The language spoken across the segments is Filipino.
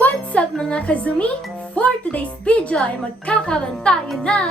What's up mga Kazumi? For today's video ay magkakaroon tayo ng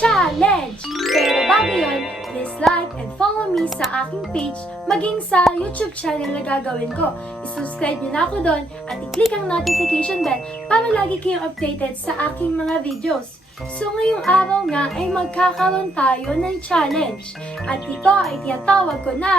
challenge! Pero bago yun, please like and follow me sa aking page, maging sa YouTube channel na gagawin ko. I-subscribe nyo na ako doon at i-click ang notification bell para lagi kayong updated sa aking mga videos. So ngayong araw nga ay magkakaroon tayo ng challenge. At ito ay tinatawag ko na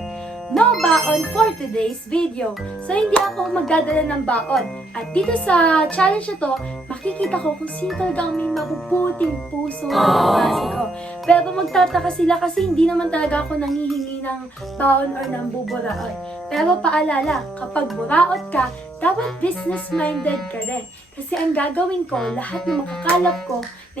No Baon for today's video. So hindi ako magdadala ng baon. At dito sa challenge na to, makikita ko kung sino talagang may mabubuting puso na kaklase ko. Pero magtataka sila kasi hindi naman talaga ako nangihingi ng baon or ng buburaot. Pero paalala, kapag buraot ka, dapat business-minded ka din. Kasi ang gagawin ko, lahat ng makakalap ko na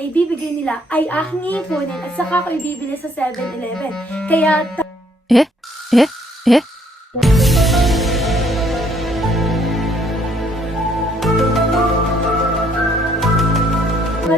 ibibigay nila ay aking iipunin at saka ko ibibili sa 7-Eleven. Kaya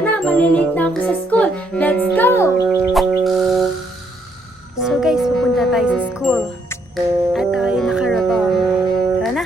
na, malilate na ako sa school. Let's go! So guys, pupunta tayo sa school. At tayo nakarabang. Tara na!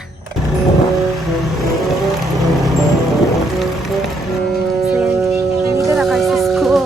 So yan, dito na kayo sa school.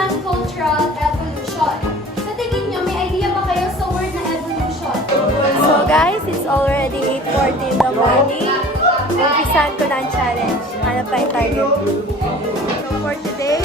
Ang cultural evolution. Sa tingin nyo, may idea ba kayo sa word na evolution? So guys, it's already 8:40 in the morning. Umpisahan ko na ang challenge. Hanap tayong target. So for today,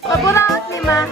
paburaot ni Ma.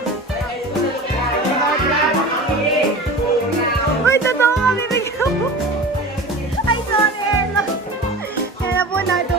Uy, totoo ka, bibigyan mo. Ay, sorry. Kaya po na ito.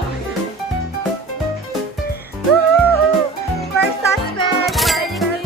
First suspect.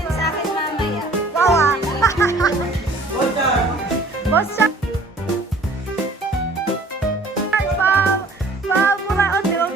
Sa akin mamaya. Wow, ah. Boss siya. Paburaot yun.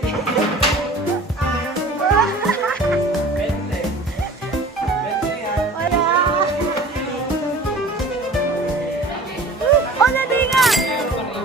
Oh, nadi nga!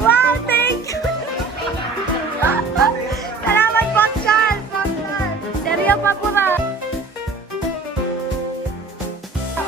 Wow, thank you! Salamat, Boss Charles! Seryo, paburaot.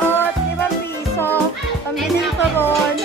5 piso. Pambiling turon.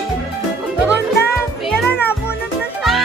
Turon lang! Yan na, napunod na siya!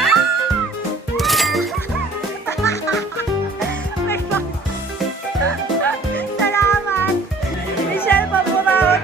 Salamat! Michelle, paburaot.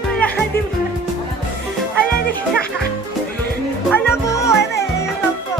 Wala, di ba? Ala, di ba? Ano po? Ano yun po?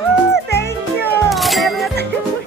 Oh, thank you! Meron na tayo po.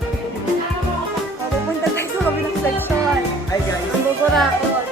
Pupunta tayo sa kabilang section. Ang buburaot.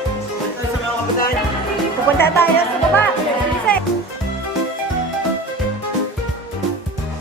Pupunta tayo sa baba.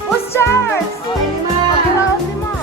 Boss Charles! Paburaot ni Ma.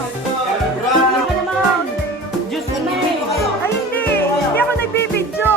Ay, hindi. Hindi ako nagbibidyo.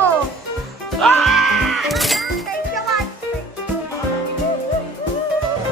Thank you, man.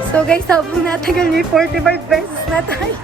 So guys, habang natagal may 45 pesos na tayo.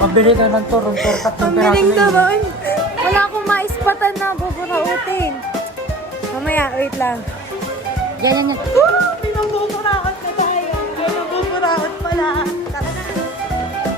Pabili ka ng turong turkat ng Pamiling piraso na doon. Wala akong maispatan na buburautin. Mamaya, wait lang. yan. May mabuburaot na tayo. May mabuburaot pala. Tara na.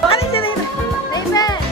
Ano si Raven? Raven!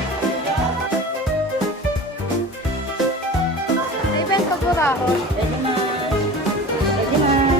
Raven, paburaot.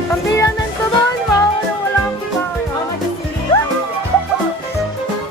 Pambilang ng turon. Wow, wala akong baon.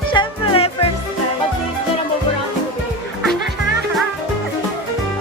Siyempre, first time. Pag-save ka ng buburaot.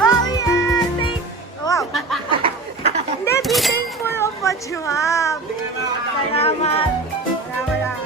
Oh yeah! Wow! Hindi, be thankful of what you have. Salamat. Salamat.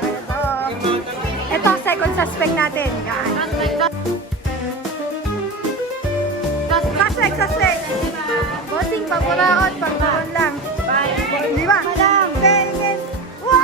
Ito ang second suspect natin. Yan. Suspect. Bossing, paburaot, pagburon lang. Di ba? Pengen. Wow!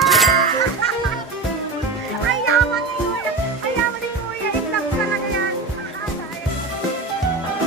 Ay, yaman ni Kuya. Ay, yaman ni Kuya. Itlak talaga yan.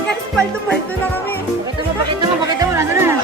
Guys, paldo-paldo na kami. Pakita mo, nasa na.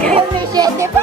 Kaya may 7 pa.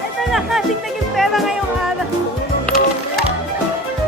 Ito na, kasing naging pera ngayong araw.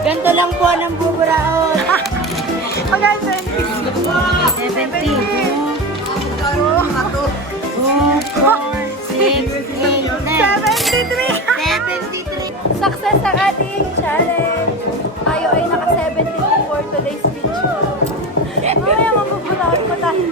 Ganito lang po ng buburaot. Magkano 20? 70. Oh, success ang ating challenge. Tayo ay naka-17 for today's video. Mamaya mabubulaot pa tayo.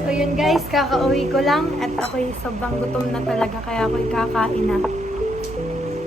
So yun guys, kakauwi ko lang at ako'y sobrang gutom na talaga kaya ako'y kakain na.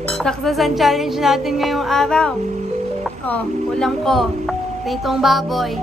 Success ang challenge natin ngayong araw. Oh, ulam ko. Pritong baboy.